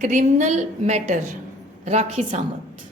Criminal matter, Rakhi Samant.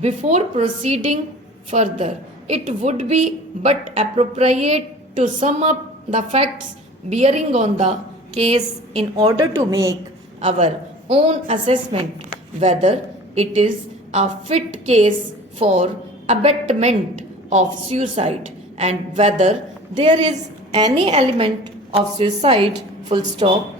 Before proceeding further, it would be but appropriate to sum up the facts bearing on the case in order to make our own assessment whether it is a fit case for abetment of suicide and whether there is any element of suicide full stop.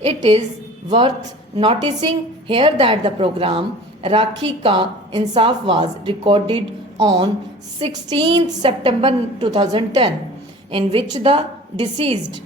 It is worth noticing here that the program Rakhi Ka Insaf was recorded on 16th September 2010, in which the deceased,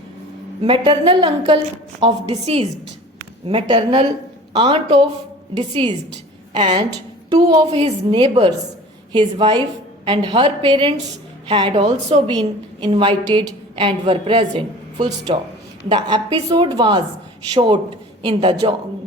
maternal uncle of deceased, maternal aunt of deceased, and two of his neighbors, his wife and her parents, had also been invited and were present. Full stop. The episode was shot in the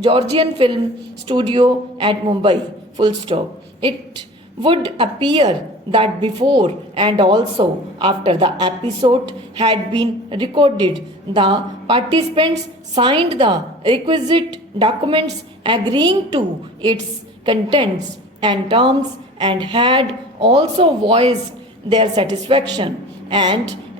Georgian Film Studio at Mumbai. Full stop. It would appear that before and also after the episode had been recorded, the participants signed the requisite documents agreeing to its contents and terms and had also voiced their satisfaction, and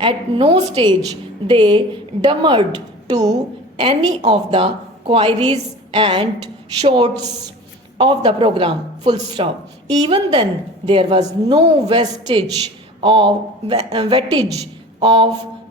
at no stage they demurred to any of the queries and shorts of the program. Full stop. Even then, there was no vestige of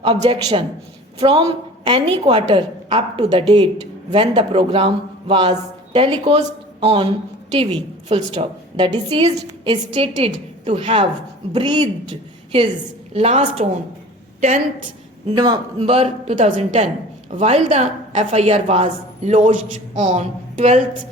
objection from any quarter up to the date when the program was telecast on TV. Full stop. The deceased is stated to have breathed his last on 10th November 2010, while the FIR was lodged on 12th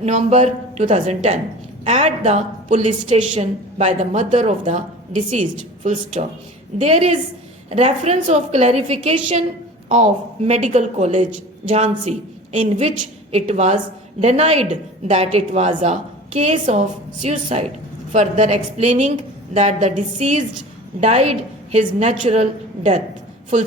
November 2010 at the police station by the mother of the deceased. Full stop. There is reference of clarification of Medical College Jhansi, in which it was denied that it was a case of suicide, further explaining that the deceased died his natural death. Full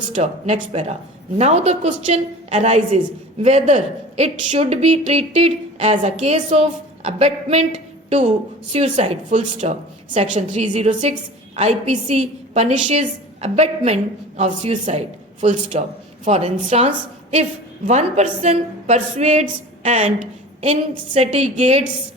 stop. Next para. Now the question arises whether it should be treated as a case of abetment to suicide. Full stop. Section 306 IPC punishes abetment of suicide. Full stop. For instance, if one person persuades and instigates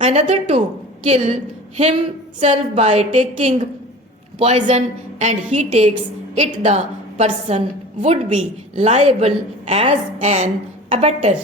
another to kill himself by taking poison and he takes it, the person would be liable as an abettor.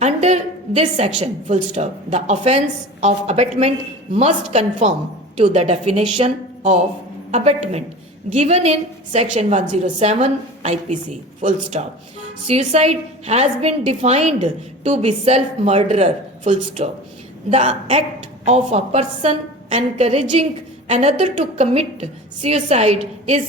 Under this section, full stop, the offence of abetment must conform to the definition of abetment given in section 107 IPC. Full stop. Suicide has been defined to be self-murderer. Full stop. The act of a person encouraging another to commit suicide is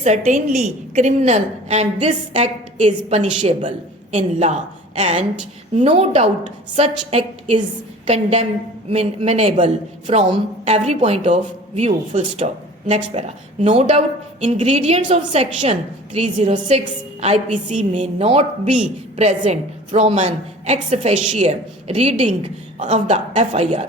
certainly criminal, and this act is punishable in law, and no doubt such act is condemnable from every point of view. Full stop. Next para. No doubt ingredients of section 306 IPC may not be present from an ex officio reading of the FIR.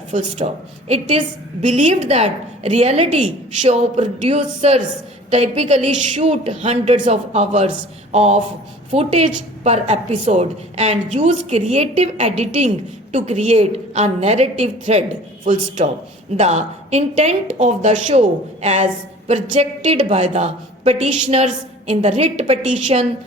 Full stop. It is believed that reality show producers typically shoot hundreds of hours of footage per episode and use creative editing to create a narrative thread. Full stop. The intent of the show as projected by the petitioners in the writ petition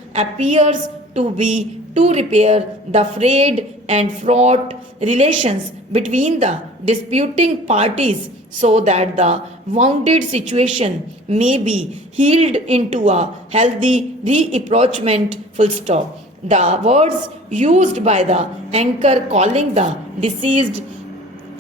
appears to be to repair the frayed and fraught relations between the disputing parties so that the wounded situation may be healed into a healthy reapproachment. Full stop. The words used by the anchor calling the deceased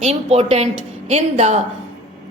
important in the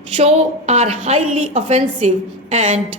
show are highly offensive and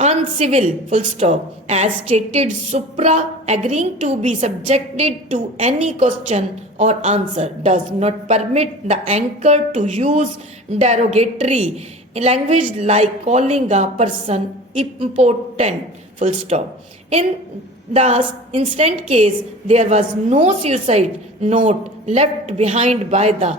uncivil. Full stop. As stated supra, agreeing to be subjected to any question or answer does not permit the anchor to use derogatory language like calling a person impotent. Full stop. In The instant case, there was no suicide note left behind by the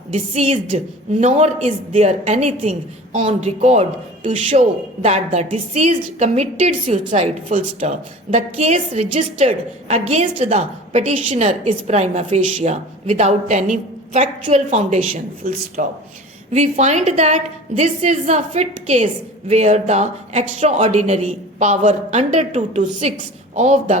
deceased, nor is there anything on record to show that the deceased committed suicide. Full stop. The case registered against the petitioner is prima facie without any factual foundation. Full stop. We find that this is a fit case where the extraordinary power under 226 of the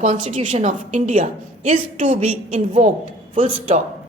Constitution of India is to be invoked. Full stop.